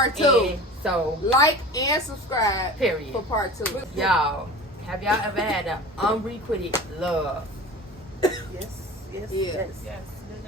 Part 2. And so like and subscribe. Period. For part 2. Y'all, have y'all ever had an unrequited love? Yes.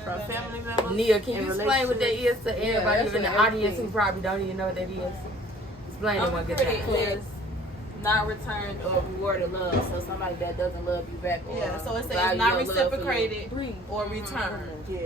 From family members. Nia, can you explain what that is to everybody that's in the what audience everything. who probably don't even know what that is? Explain it one good time. Unrequited is not returned or rewarded love. So somebody that doesn't love you back. Or Yeah, so it value says not your love for you. reciprocated or returned. Yeah.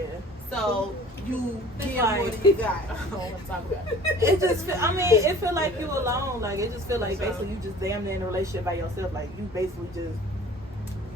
So you give like- more than you got. I don't want to talk about it. It just, I mean, it feel like you alone. Like, it just feel like basically you just damn near in a relationship by yourself. Like, you basically just,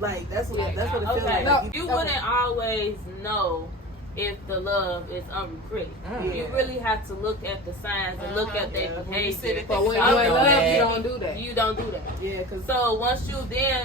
like, that's what it feels Okay, like. Like, you wouldn't always know if the love is unrequited. You really have to look at the signs and look at their behavior. But when you're in love, you don't do that. You don't do that. Yeah, because So once you get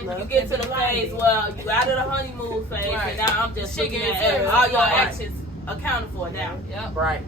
to the phase where you out of the honeymoon phase, and now I'm just looking at all your actions accounted for now. Right.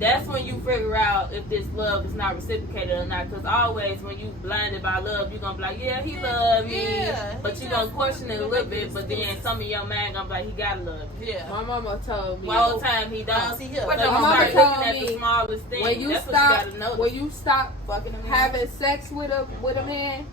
That's when you figure out if this love is not reciprocated or not. Because always when you blinded by love, you're going to be like, yeah, he love me. But you're going to question it a little bit. But then some of your man going to be like, he got to love you. Yeah. My mama told me. All the time he don't. See here. But My you mama start told looking at me the smallest thing. when you That's stop, what you got to know. when you stop Fucking him. having sex with a man,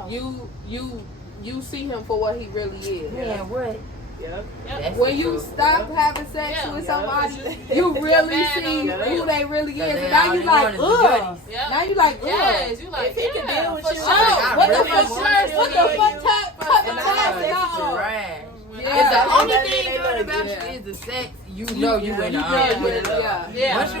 You know. you see him for what he really is. Man, what? yeah. When you stop having sex with somebody, you really see who they really is. And now you like, ugh. Now you like, ugh. Yes, you like, If he can deal with for you, sure. I What the really fuck? want What to the feel fuck? you. Cut the ties and all. Right. Yeah. If the only They thing love good about you. you is the sex, you know you in the Yeah. Yeah, Once you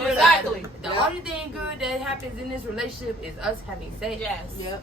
exactly. realize the only thing good that happens in this relationship is us having sex. Yes. Yep.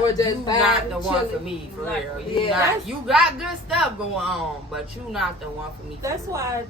Or just you bad not the one for chilling. me, for Exactly. real. You, Yeah. not, you got good stuff going on, but you not the one for me. That's why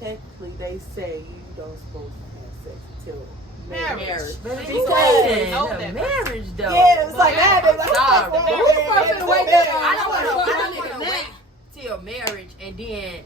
technically they say you don't supposed to have sex until Marriage. But Because it's know the that marriage though. Yeah, it's like that. They like, Sorry. fuck, Who the fuck finna wake up? I don't I want wanna to wait till marriage and then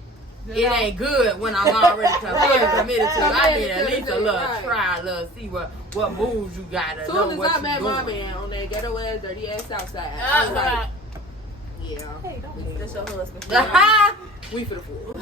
it know? ain't good when I'm already committed to it. I need at least a little Right. try, a little see what moves you got to know Soon as what I you met my doing. man on that ghetto ass, dirty ass outside, I was like, yeah, Hey, don't That's your husband. we for the fool.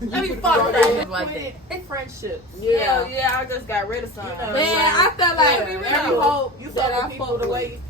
Let me fuck Things like that. friendships. Hell yeah, I just got rid of some. You know, Man, I felt like every hope You that fuck I with people fucked the with way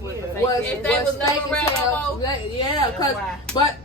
was If they was never fake as around hell. no more. Yeah, cause why? but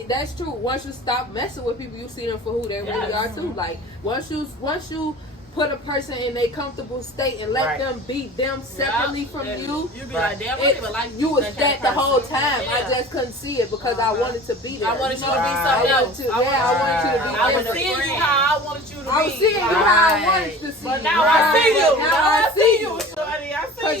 that's true. Once you stop messing with people, you see them for who they really are too. Like once you put a person in a comfortable state and let Right. them be them separately from you. You be like, damn, I don't even like You was that that the person. whole time. I Yeah. just couldn't see it because I wanted to be there. I wanted you to be Right. something I else. wanted to- yeah, I wanted you to be I was different. seeing you how I wanted you to be. I was seeing you how I wanted to see But you. now I see you. Now I see you. shorty. I Because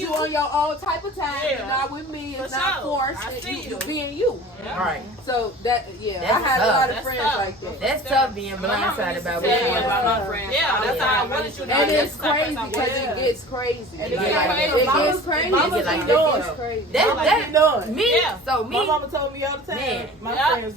you on your own type of time. Yeah. You're not with me. It's For not sure. forced. I and see you you. being you. Right. So that I That's had a tough. lot of That's friends tough. like that. That's tough being blindsided by what Yeah, you yeah, want. by my friends. Yeah, that's how I wanted you to be. And it's That's the crazy type of because person. it gets crazy. And It it gets get crazy. crazy. It gets crazy. Mamas It get like be that. doing. It's crazy. That me. Yeah. So My me. mama told me all the time. Man. My Yeah. friends.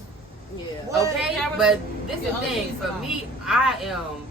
Yeah. Okay, Yeah, but this is yeah, the thing. please For don't. me, I am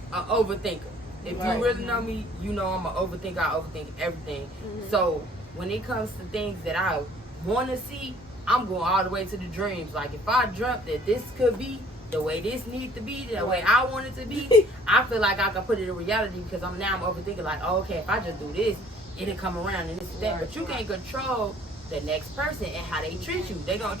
an overthinker. If Right. you really know me, you know I'm an overthinker. I overthink everything. So when it comes to things that I want to see, I'm going all the way to the dreams. Like if I dreamt that this could be the way this needs to be, the way I want it to be, I feel like I can put it in reality because I'm overthinking. Like, oh, okay, if I just do this, it'll come around and this and that. But you can't control the next person and how they treat you. They gonna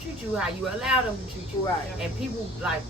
treat you how you allow them to treat you. Right. And people like.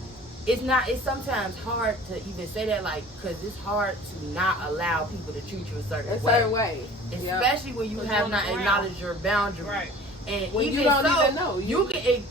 It's sometimes hard to even say that, like, because it's hard to not allow people to treat you a certain way. Especially when you have not acknowledged your boundaries. Right. And When even you don't so, even know. you can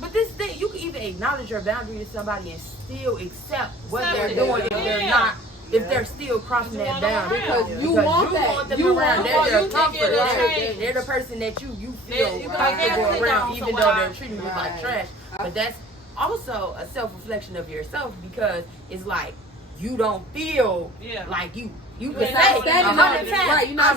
but this thing, you can even acknowledge your boundary to somebody and still accept what they're Accept it. doing if they're Yeah. not, if they're still crossing You that want them boundary. around. Because you want that. them You around. want They're you your think comfort. it'll They're, change. they're the person that you Yeah, feel you be like, comfortable yeah, around, so even what though I- they're treating you like Right. trash. But that's also a self-reflection of yourself because it's like you don't feel Yeah. like you You're can not say standing 100 on it. times, Right, you're not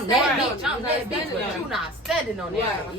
I'm that standing on bitch, it. I'm You're that not bitch, standing but on you're it. not standing on that. Right,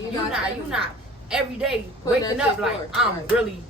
You're not every day Putting waking that up shit like forth. I'm Right. really,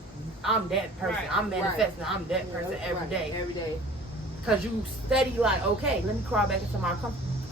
I'm that person. Right. I'm manifesting. I'm that person every Right. day. Every day. Cause you steady like, okay, let me crawl back into my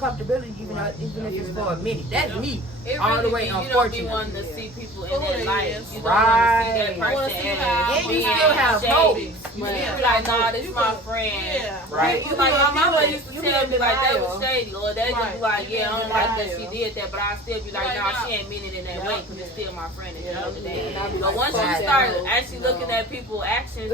comfortability, even if it's for a minute. That's me. It All the really way, be, you don't be unfortunately. wanting to see people in Who their it life. is. You don't Right. want to see that person how- And you being still have shady. hope. You Right. be like, nah, this You my could- friend. Yeah. Right. You like my mama used to You tell be me like that denial. was shady, or they just be Right. like, You yeah, I be don't like that denial. she did that, but I still be like, Right no, now. she ain't mean it in that Yeah. way because it's still my friend at the end of the day. And I be But like, once fuck you that start hoe. actually looking No. at people's actions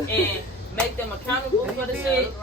and make them accountable for the shit,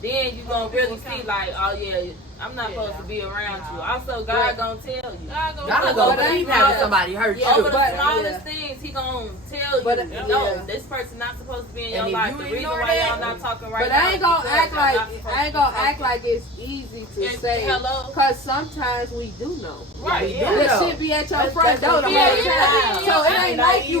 then you gonna really see like, oh yeah, I'm not supposed to be around you. Also, God gonna tell you. God But gonna that's keep not- having somebody hurt Yeah, you. over the But- smallest things, he gonna tell you, But, no, yeah. this person not supposed to be in And your if life. you The reason ignore why that- y'all not talking right But now I ain't gonna is act because like y'all not supposed I ain't to be gonna act talking. like it's easy to And say. hello? Cause sometimes we do know. Right. Yeah. This know. shit be at your That's- front that's door the what- whole Yeah, time. yeah, So it yeah. ain't like you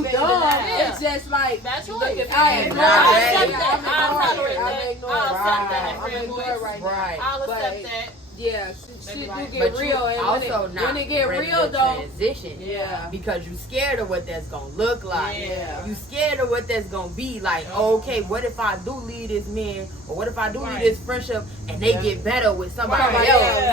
Not even dumb. deny. It's just like That's You right. look at I me ignore and I'll it. accept I'm that. I'll ignoring tolerate it. I'm that. ignoring I'll it. accept that, I'm friend ignoring it voice. right now. Right. I'll But- accept that. Yeah, Maybe shit do right. get But you real, and also not when it get ready real to though, transition. yeah. Because you scared of what that's gonna look like. Yeah. You scared of what that's gonna be like. Okay, what if I do leave this man, or what if I do leave Right. this friendship, and they get better with somebody Right. else? Yeah.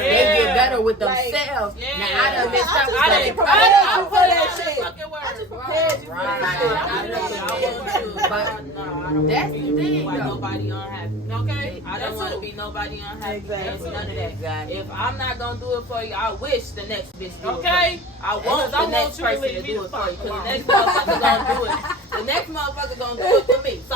They get better with Like, themselves. yeah. Now I done missed I out. just I didn't didn't prepare prepare you for that shit. fucking word. I just prepared you for Right. that shit. Right. I didn't know I that. want to, But no, I don't that's want to the be thing, like though. nobody unhappy. Okay? I don't That's want to it. be nobody unhappy. Exactly. None of that. Exactly. If I'm not gonna do it for you, I wish the next bitch do it for Okay? you. I want Because the I want next you to person leave to me do the it for fuck you. Because the alone. next motherfucker gonna do it. The next motherfucker gonna do it for me. So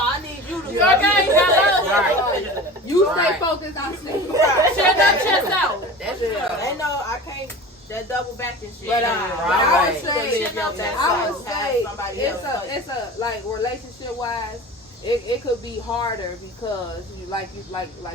I need you to do You it. okay? Hello? Right. You Right. stay focused. I see. Chest up, chest out. That's Yeah. it. Ain't no, I can't. That double backing shit. But I would Right. say, Live your best I would life. say Have somebody it's else. a like relationship wise, it could be harder because you like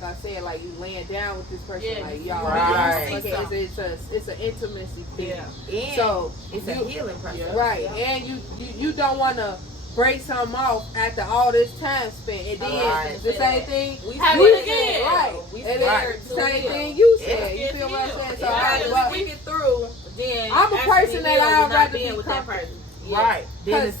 I said, like you laying down with this person, Yeah. like y'all Right. fucking, it's an intimacy thing. Yeah. And So it's a you- healing process. right, and you don't want to break something off after all this time spent, and then Right. the same thing We Have we it said, again. right? We And then Right. the same thing you said. Yeah. You feel what I'm saying? So, Yeah. but- we get through, then I'm a actually person that heal I'd with not rather being be with that comfortable. person. Yeah. Right. Then to 'Cause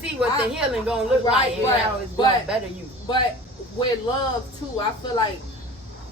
see what I- the healing gonna look right, like and but- how it's but- gonna better you. But with love too, I feel like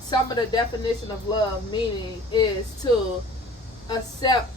some of the definition of love meaning is to accept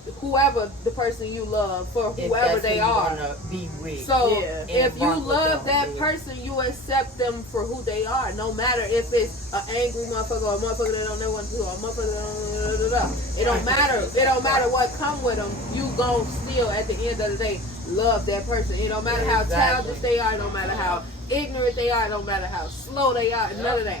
whoever the person you love for If whoever that's they who you are. wanna be with. So Yeah. if And you rock with love them, that yeah. person, you accept them for who they are, no matter if it's an angry motherfucker or a motherfucker that don't know what to do or a motherfucker that don't da. It don't matter. It don't matter what come with them. You gon' still at the end of the day love that person. It don't matter how Exactly. childish they are. It don't matter how ignorant they are. It don't matter how slow they are. None of that,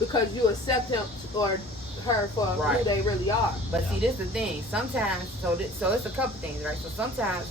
because you accept him or her for who Right. they really are. But see, this is the thing. Sometimes, so it's a couple things, right? So sometimes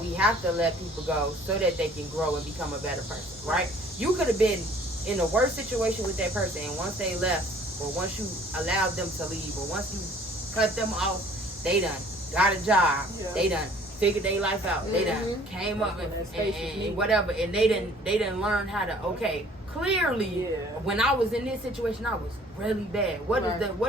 we have to let people go so that they can grow and become a better person, right? You could have been in a worse situation with that person, and once they left, or once you allowed them to leave, or once you cut them off, they done got a job. Yeah. They done figured their life out. They done came up and whatever, and they didn't learn how to. Okay, clearly, Yeah. when I was in this situation, I was really bad. What Right.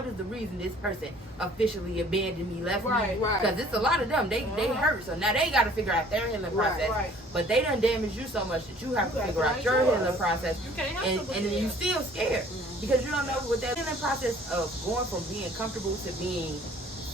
is the reason this person officially abandoned me, left me? Right, right. Because it's a lot of them. They hurt, so now they got to figure out their healing Right, process. right. But they done damaged you so much that you have to You figure gotta out find your yours. healing process. You can't have And somebody you else. still scared because you don't know what that healing process of going from being comfortable to being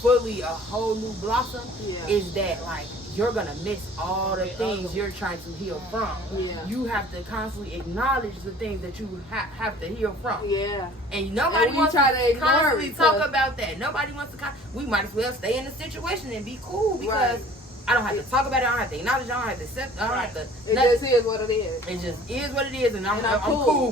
fully a whole new blossom Yeah. is that like you're gonna miss all the things you're trying to heal from. Yeah. You have to constantly acknowledge the things that you have to heal from. Yeah. And nobody And we wants try to to ignore it constantly talk because- about that. Nobody wants to. We might as well stay in the situation and be cool because Right. I don't have to talk about it. I don't have to acknowledge it. I don't have to accept. I don't have to. It nothing. just is what it is. It just is what it is, and I'm I'm cool. cool.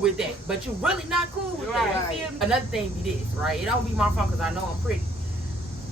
with that. But you really not cool with that. Right. You feel me? Another thing be this, right? It don't be my fault because I know I'm pretty.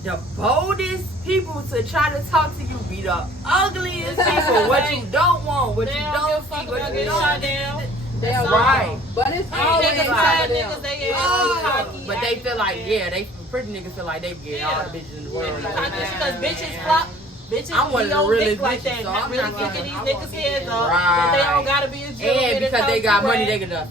The boldest people to try to talk to you be the ugliest people. What you don't want, what They you don't give a don't fuck see, what about you getting don't. shot down. They're Right. But it's Hey, always niggas, some bad of niggas, them. they Oh, cocky. but they feel like, yeah, they pretty niggas feel like they get all Yeah. the bitches in the world. Because bitches flop. Bitches I'm one of be the on really dick like bitches, that. so Not I'm really not gonna- kicking these I niggas' heads off. Right. But they don't gotta be a gentleman. And because they got money, they can just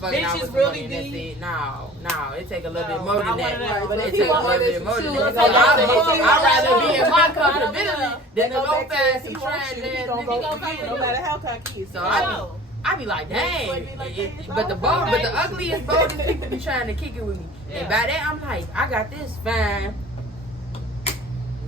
fucking out Bitches with really money and that's be- it. No, it take a little bit No, more than I that. wanna know. But It if take you a want little this bit more than too, that. it's So like- I'd rather be in my I don't comfortability know. than to Go go back to past if some he trash wants you, he ass gonna niggas. go gonna for you, go no for you. matter how cocky he is. So No. I be like, dang. like that. But the ugliest, boldest people be trying to kick it with me. And by that, I'm like, I got this fine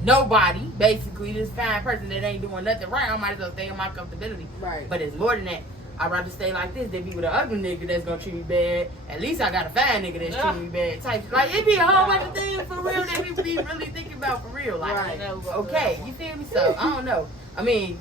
nobody, basically, this fine person that ain't doing nothing right, I might as well stay in my comfortability. Right. But it's more than that. I'd rather stay like this than be with an ugly nigga that's gonna treat me bad. At least I got a fine nigga that's treating me bad. Type like it be a whole bunch of things for real that people be really thinking about for real. Like, Right. okay, you feel me? So I don't know. I mean,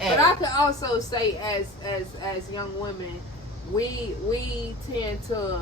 But I could also say, as young women, we tend to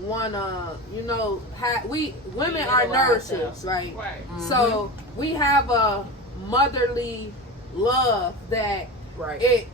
wanna, women are nourishers, right? Right. Mhm. So we have a motherly love that right. it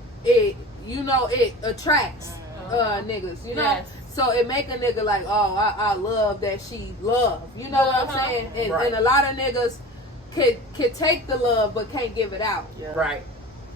attracts niggas, you know. Yes. So it make a nigga like, oh, I love that she love, you know what I'm saying? And, Right. and a lot of niggas could take the love but can't give it out. Yeah. Right.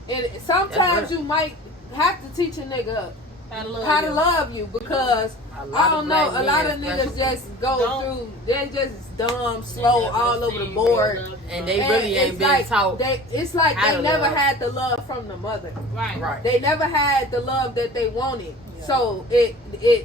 And sometimes you might have to teach a nigga how to love you because I don't know, a lot of niggas just go through, they're just dumb, slow, all over the board. And they really ain't been taught. It's like how they to never love. had the love from the mother. Right. Right. They never had the love that they wanted. Yeah. So it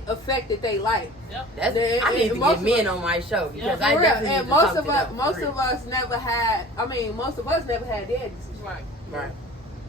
affected their life. That's, And I need to most get of men on my show because For I real. definitely And need to talk to them, most for real. of us never had. I mean, most of us never had daddies. Right. Right.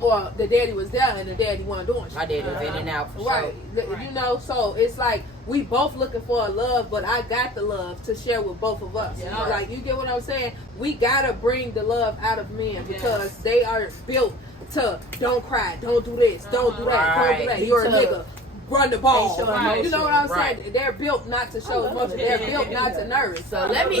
Or the daddy was there and the daddy wasn't doing shit. My dad was in and out for Right. sure. You know, so it's like we both looking for a love, but I got the love to share with both of us. Yeah. You know, like, you get what I'm saying? We gotta bring the love out of men because they are built to don't cry, don't do this, don't do that, don't do that. Right. You're a nigga. Run the ball. They show You know what I'm Right. saying? They're built not to show emotion. They're built not to nourish. So let me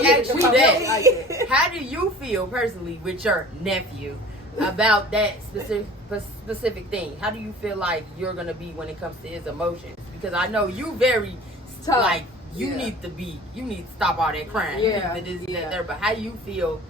We ask you built this. like that. How do you feel personally with your nephew about that specific thing? How do you feel like you're going to be when it comes to his emotions? Because I know you very, Tough. like, you Yeah. need to stop all that crying. Yeah. You need to this, Yeah. that, there. But how do you feel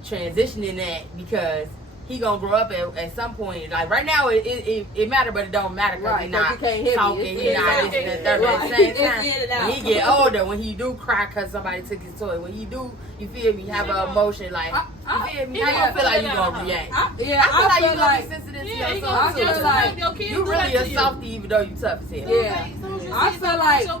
transitioning that? Because he gonna grow up at some point. Like right now, it matter, but it don't matter because Right, he 'cause not you can't hit me. talking. It's He not in this and and that. out. But at the Right. same It's time, in and out. when he get older, when he do cry because somebody took his toy, when he do, you feel me, have an emotion like, you feel me? he How you gonna feel like you feel gonna that. react? I I feel like you feel gonna like be sensitive to Yeah, your he son, gonna I feel too. like your kid You do really that a to you. softie even though you tough as hell. Yeah. I feel like- your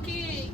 kid,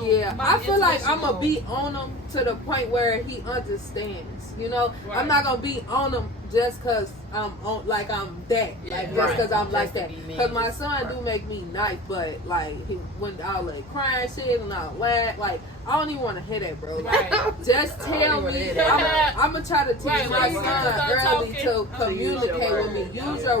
Yeah, I feel like I'm gonna gonna be on him to the point where he understands. You know, Right. I'm not gonna be on him just cause I'm on, like I'm that, like Yeah. just Right. cause I'm Just like to that. be mean. Cause my son Right. do make me nice, but like when all that crying shit and all that, like I don't even want to hear that, bro. Like, Right. just I don't tell even wanna me. hear that. I'm gonna try to teach Right, my when you son start early talking, to communicate with me. words. Use your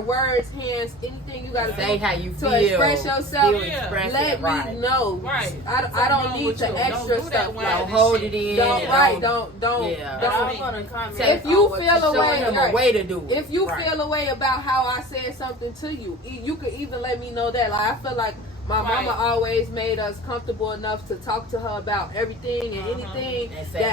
words, hands, anything you gotta Say do how you to feel. express yourself. Feel, Yeah. express Let it, me right. know. Right. I Something don't wrong need with the you. extra Don't do that stuff. when Like, Don't hold it in. don't and right. don't- Don't. Yeah. But don't. I'm gonna comment. If you on what feel Show away, him right. a way to do it. If you Right. feel a way about how I said something to you, you could even let me know that. Like I feel like my Right. mama always made us comfortable enough to talk to her about everything and anything And say that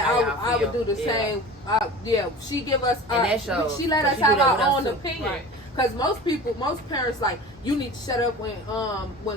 how y'all I would do feel. the Yeah. same. She give us. And that shows, She let 'cause us you do have that with our us own too. opinion. Right. Cause most parents like you need to shut up when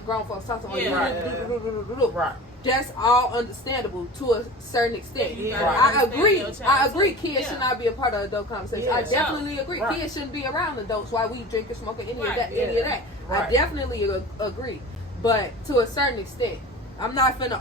grown folks talk to you. Yeah. Right. That's all understandable to a certain extent. Yeah, I understand agree. your child I agree. too. Kids Yeah. should not be a part of adult conversation. I Yeah. definitely agree. Right. Kids shouldn't be around adults while we drink and smoke any of Right. that. Any of that. I Right. definitely agree. But to a certain extent, I'm not finna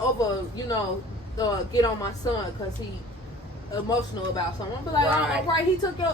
get on my son because he emotional about something. I'm be like, Right. oh, right, he took your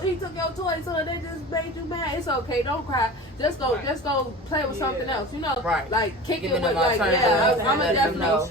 toy, so they just made you mad. It's okay, don't cry. Just go play with something Yeah. else. You know, Right. like kick Giving it with them like alternatives, I'm let them know.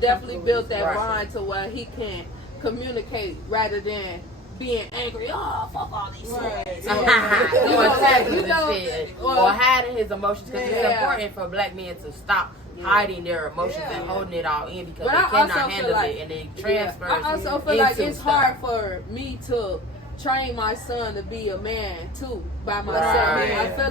definitely build that Right. bond to where he can communicate rather than being angry. Oh, fuck all these Right. toys. Or attacking You the know, shit. or- Or hiding his emotions. Because it's Yeah. important for black men to stop hiding their emotions Yeah. and holding it all in because But they I cannot also feel handle like- it and they Yeah. transfer I also feel like into it's stuff. hard for me to train my son to be a man too by myself. Right. I feel For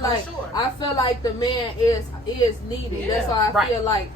like sure. the man is needed. Yeah. That's why I Right. feel like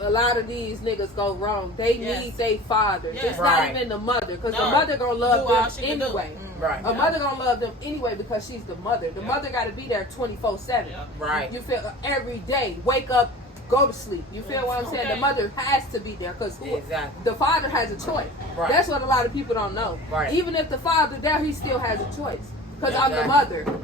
a lot of these niggas go wrong. They Yes. need their fathers. Yes. It's Right. not even the mother because the No. mother gonna love Do all them she can do. anyway. Right. A mother gonna love them anyway because she's the mother. The Yeah. mother got to be there 24/7. Yeah. Right. You feel every day. Wake up, go to sleep. You feel what I'm saying? Okay. The mother has to be there because Exactly. the father has a choice. Right. That's what a lot of people don't know. Right. Even if the father there, he still has a choice because I'm the Exactly. mother.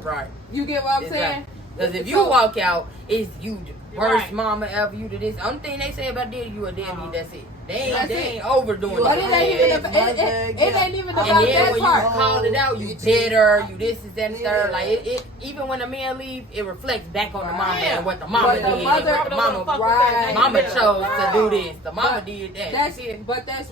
Right. You get what I'm saying? Because if you So- walk out Is you the worst Right. mama ever? You to this? Only thing they say about daddy, you a deadbeat. That's it. They That's ain't overdoing But it. it ain't even it ain't even about And then that when part. you call it out, you bitter, you this is that and third. Like it even when a man leave, it reflects back on the mama Yeah. and what the mama But did. the mother- What the mama, Right. mama chose to do Right. this. The mama But did that. That's it. But that's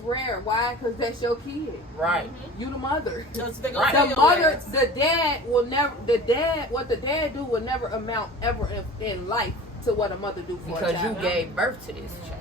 rare. Why? Because that's your kid. right. You the mother. Just they Right. gonna The tell your mother, ass. the dad will never. The dad, what the dad do will never amount ever in life to what a mother do for a Because you child. gave birth to this child.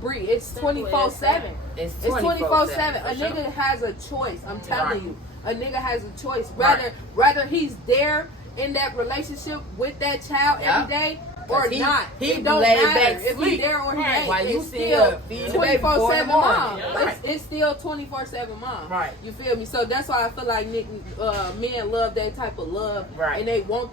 Bree, it's 24/7. It's It's 24/7. A for sure. nigga has a choice. I'm telling Right. you, a nigga has a choice. Right. Rather he's there in that relationship with that child Yeah. every day or 'Cause he- not. he It don't laid matter back if he sleep. there or he Right. ain't. While you It's still still feeding the baby 24/7 before the mom. morning. Yeah. It's still 24/7 mom. Right. You feel me? So that's why I feel like men love that type of love, Right. and they want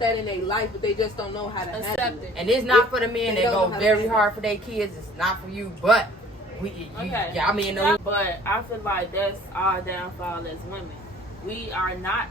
that in their life, but they just don't know how to handle Accept it. it. And it's not for the men They that don't go know how to very handle hard for their kids. It's not for you, but Okay. y'all men know. But I feel like that's our downfall as women. We are not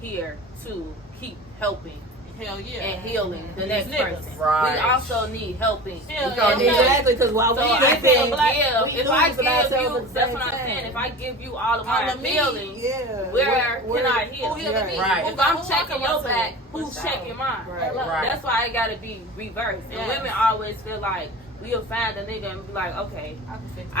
here to keep helping Hell yeah. and healing the next niggas. person. Right. We also need helping. Hell We gonna yeah. need Exactly, because while So we I get feel there, like we if I losing give ourselves you, at the that's same what I'm time. saying. If I give you all of my All of me, feelings, yeah. where can I heal? Who healing me? Right. If I'm Who checking your myself? back, For who's sure. checking mine? Right. Right. That's why it gotta be reversed. And Yes. women always feel like we'll find a nigga and be like, okay, I can fix I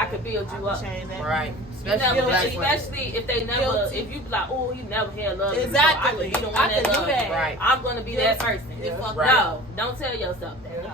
that. could build you I up. can change that. Right. You Especially never, black women. especially if they never, Guilty. if you be like, oh, he never had love. Exactly. So I could be the one I that can do loves that. you. Right. I'm gonna be that person. Yeah. Right. No, don't tell yourself that. No.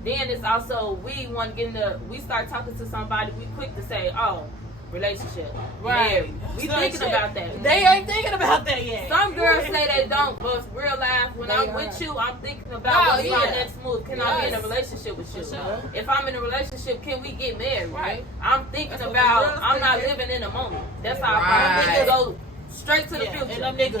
Then it's also we want to get into. We start talking to somebody. We quick to say, oh, relationship, married. We So thinking shit. about that. They ain't thinking about that yet. Some girls say they don't, but real life, when They I'm are. with you, I'm thinking about No, what's my yeah. next move. Can I be in a Yes. relationship with you? For sure. If I'm in a relationship, can we get married? Right. I'm thinking That's what about, girls I'm not think. living in the moment. That's how Right. I think go straight to the Yeah, future. and them niggas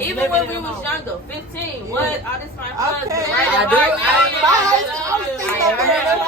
Even living when in we the was moment. younger, 15, Yeah. what? Oh, this my husband. Okay. Right? I If do. I I- get- I-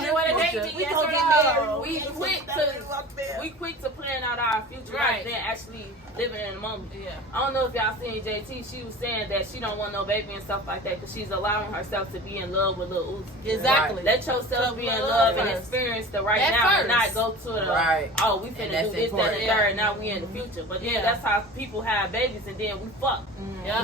We wanna date me, We yes gonna or get no? married. We quick to plan out our future Right. rather than actually living in the moment. Yeah. I don't know if y'all seen JT. She was saying that she don't want no baby and stuff like that because she's allowing herself to be in love with Lil Uzi. Exactly. Let yourself So be in love love and first. experience the right That now and not first. go to the Right. oh we And finna that's do this, that, important. and third. Now we in the future. But then Yeah. that's how people have babies and then we fuck Yeah.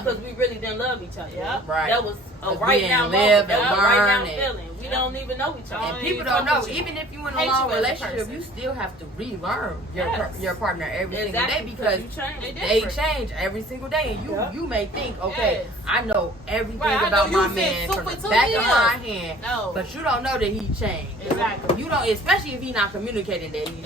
because we really didn't love each other. Yeah. Right. That was a 'Cause right we now ain't moment. live That and was a right now learn and- feeling. We don't even know each other. And people even don't fuck know. with you. Even if you in a Hate long you as a relationship, person. you still have to relearn your Yes. your partner every single day Exactly, because you change. they change every single day, and Yeah. you may think, okay, Yes. I know everything Right, I about know my you man fit from the super back to of the my end. hand, No. but you don't know that he changed. Exactly. You don't, especially if he not communicating that he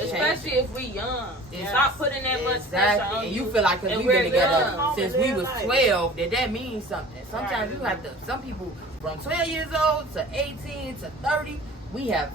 Especially changed. if we young. Yes. Stop putting that much pressure Exactly, on and you feel like because And we've been we're together young. since we was Life. 12, that means something. Sometimes Right. you have to. Some people from 12 years old to 18 to 30, we have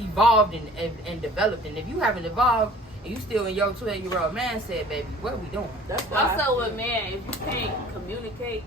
evolved and developed. And if you haven't evolved and you still in your 12-year-old mindset, baby, what we doing? That's why. Also with man, if you can't communicate,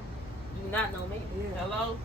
you not no man. Yeah. Hello?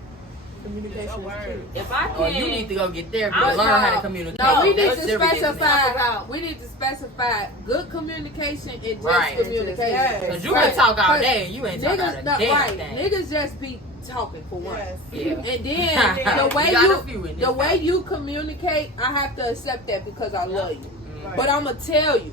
Communication Your is word. key. If I Or can't, you need to go get therapy I'm to learn how to not- communicate. No, we need That's to serious. specify. We need to specify good communication and just Right. communication. Yes. Because you Right. can talk all 'Cause day and you ain't talking about Niggas, a no, damn right? thing. Niggas just be talking for one. Yes. Yeah. And then the way You got a few in this the way house. you communicate, I have to accept that because I love you. Mm. But I'ma tell you,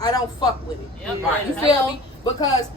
I don't fuck with it. Yep. Right. You feel me? Because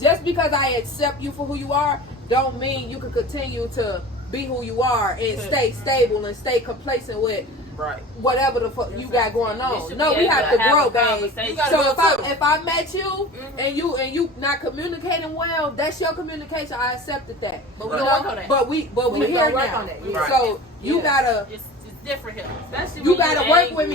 just because I accept you for who you are, don't mean you can continue to be who you are and stay stable and stay complacent with Right. whatever the fuck you got going We on. should No, be we able have to to have grow, a babe. conversation. You gotta So grow too. if I met you and you not communicating well, that's your communication. I accepted that. But we Right. gonna work on that. But we we here gonna work now. on that, yeah. So you Yeah. gotta It's different here. especially you when gotta you work angry, with me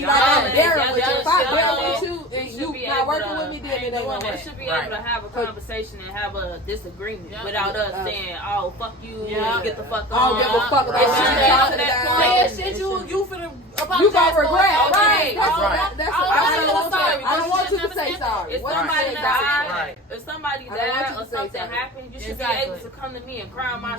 y'all like I'm ain't- bearing y'all- with you. y'all If I should- bear y'all with you should and be you able not working to- with me, then it ain't ain't doing gonna We work. should be Right. able to have a conversation and have a disagreement Yeah. without us saying, "Oh, fuck you, Yeah. get the fuck I don't on." give a fuck about Right. shit. It shouldn't Talking get to that about point. Man, it. shit, you finna apologize You gonna for it. regret, Okay. right? That's Right. what. That's I what. don't I want don't want to you. sorry. I don't want you to Never say said sorry. If What you somebody say died, Right. if somebody I don't want died you or to say something something. happened, you should Exactly. be able to come to me and cry on my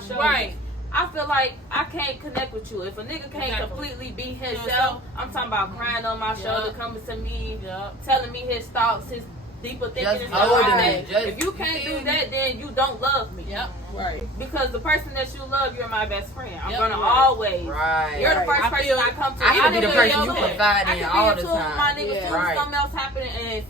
shoulder. Right. I feel like I can't connect with you. If a nigga can't Exactly. completely be himself, Himself. I'm talking about crying on my shoulder, Yeah. coming to me, Yup. telling me his thoughts, his deeper thinking Just and stuff like older that. than- If you can't do that, then you don't love me. Yep. Right. Because the person that you love, you're my best friend. I'm Yep. gonna always. Right. You're the first I person feel- I come to. I can be the can person you your confide friend. in I can all be the your two, my time. nigga Yeah. too. Right. Something else happening and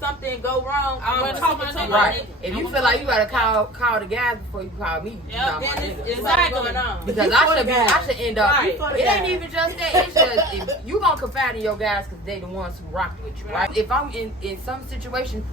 something go wrong. I'm I'm gonna talking talk to to my Right. nigga. If you feel like you gotta call the guys before you call me, you Yep. not my Then nigga. it's Exactly. going on. Because You for the guys. I should end up. Right. For the It ain't guys. even just that. It's just if you gonna confide in your guys because they the ones who rock with you, right? If I'm in some situation,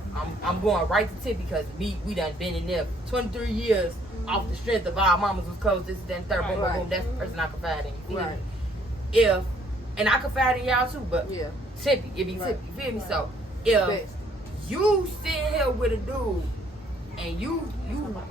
I'm going right to tip because we done been in there 23 years off the strength of our mamas was close, this, then third, boom, boom, boom. That's the person I confide in. You feel me? Right. And I confide in y'all too, but Yeah. tippy, it be tippy. You feel me? So if Best. you sitting here with a dude and you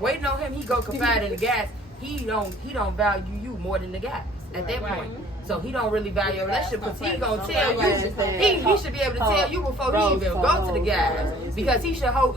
waiting on him, he go confide in the guys. He don't value you more than the guys at that Right. point. So he don't really value your relationship because he gonna tell Somebody you. understand. He should be able to tell you before he even go to the guys because he should hope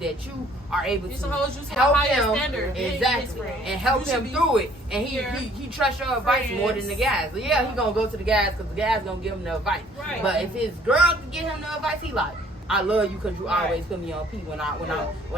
that you are able You to supposed you to help higher him standard. His exactly friend. and help You should him be through it. And here. he trusts your advice more than the guys. So yeah, he gonna go to the guys because the guys gonna give him the advice. Right. But if his girl can give him the advice, he like, I love you because you always put me on P when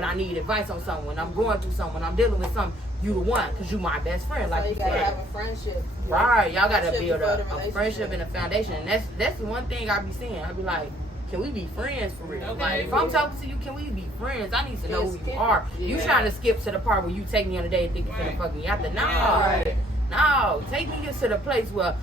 I need advice on something, when I'm going through something, when I'm dealing with something. You the one because you my best friend, So like you you gotta said. have a friendship. Right, y'all gotta Friendship build before a the relationship. friendship and a foundation, and that's the one thing I be saying. I be like, can we be friends for real? Okay. Like, if I'm talking to you, can we be friends? I need to know Yes, who you can- are. You yeah. trying to skip to the part where you take me on a date and think you're gonna Right. fuck me after? No, Right. no, take me just to the place where,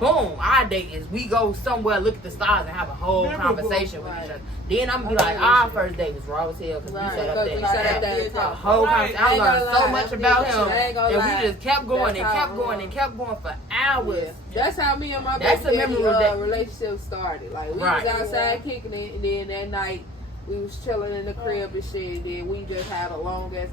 boom, our date is we go somewhere, look at the stars, and have a whole conversation with each other. Then I'm gonna be like, our first date was raw as hell because we sat up there. We sat up there and A talked. whole Right. conversation. I I ain't learned gonna so lie, much I about ain't him, gonna and lie. we just kept going That's and how kept it going was. and kept going for hours. Yeah. That's how me and my That's baby a daddy, memorable day. relationship started. Like we Right. was outside kicking it, and then that night we was chilling in the crib and shit. Then we just had a long ass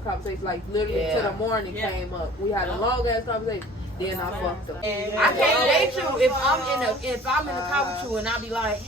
conversation, like literally Yeah. till the morning Yeah. came up. We had a long ass conversation. Then I fucked up. I can't date you if I'm in the car with you and I be like,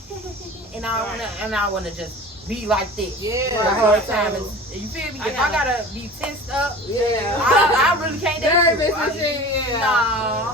and I wanna just be like this Yeah. the whole time. And you feel me? If I gotta be tensed up, Yeah. I really can't date Nervous you. and shit. Yeah.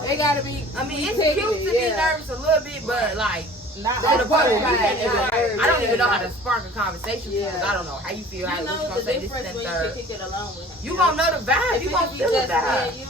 No. It gotta be. I mean, be it's picking cute to be yeah. nervous a little bit, but like. Not To the point where we Right. can't even, Right. I don't even know how Yeah. to spark a conversation Yeah. because I don't know how you feel. How You you know gonna the say this difference and when you third. can kick it along with him. You gonna know the vibe. If You it gonna just be feel the just me vibe. and you,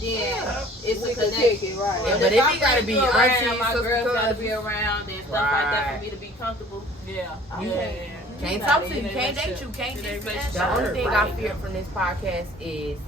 then Yeah. it's We a could connection. kick it, right. Yeah, But but if if I he gotta bring be you auntie, around, my sister, girls gotta cousin. be around and stuff like that Right. for me to be comfortable. Yeah. You Yeah. can't Not talk to in you, a can't date relationship. you, can't In a date you. relationship. The only thing I fear from this podcast is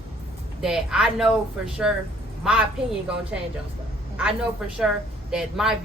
that I know for sure my opinion gonna change on stuff. I know for sure that my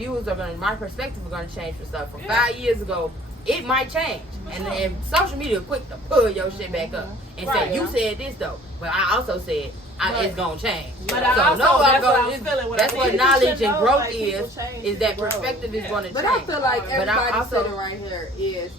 my perspective are gonna change for stuff. From 5 years ago, it might change. And social media quick to pull your shit back up and Right, say, you yeah. said this though. But I also said, it's gonna change. But So I also, no, I'm that's what I gonna- was feeling when that's I what said knowledge and know, growth like, people is change, that people grow. perspective is Yeah. gonna But change. I feel like But I everybody also- sitting right here is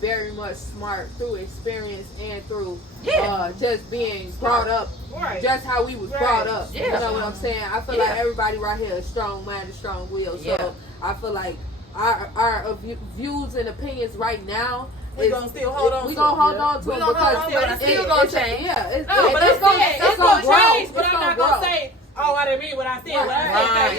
very much smart through experience and through Yeah. just being brought up, Right. just how we was Right. brought up. Yeah. You know what I'm saying? I feel Yeah. like everybody right here is strong minded, strong willed. Yeah. So I feel like our views and opinions right now. We gonna still hold on We to gonna it, hold yeah. on to We it gonna because hold on, but it's still gonna change. Yeah, it's, No, but it's gonna it's gonna grow. change. But It's I'm not grow. gonna say, oh, I didn't mean what I said. When I said Right.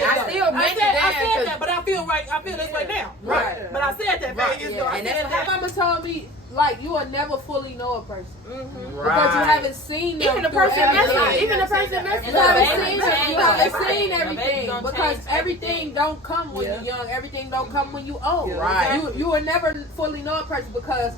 that, I still meant I that, said 'cause- that, but I feel right. I feel this way now. Right. But I said that Right, 5 years Yeah. ago. I And said that's My that. mama told me, like, you will never fully know a person Mm-hmm. because you haven't seen them. Even the through person everything. messing, even the person messing. You haven't Baby seen change it. You haven't everything. seen The baby everything gonna because change everything everything. don't come when Yeah. you're young. Everything don't come when you old. Yeah. Right. You will never fully know a person because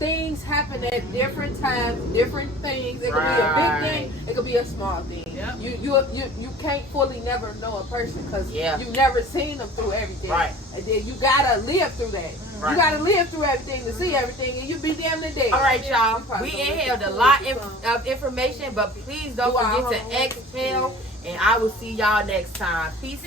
things happen at different times, different things. It could be a Right. big thing. It could be a small thing. Yep. You can't fully never know a person because Yeah. you've never seen them through everything. Right. And then you gotta live through that. Right. You gotta live through everything to see everything, and you be damn near dead. All right, y'all. Probably We gonna look inhaled a cool lot with some. of information, but please don't Do our forget to homework. exhale. And I will see y'all next time. Peace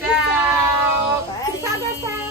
out. Bye.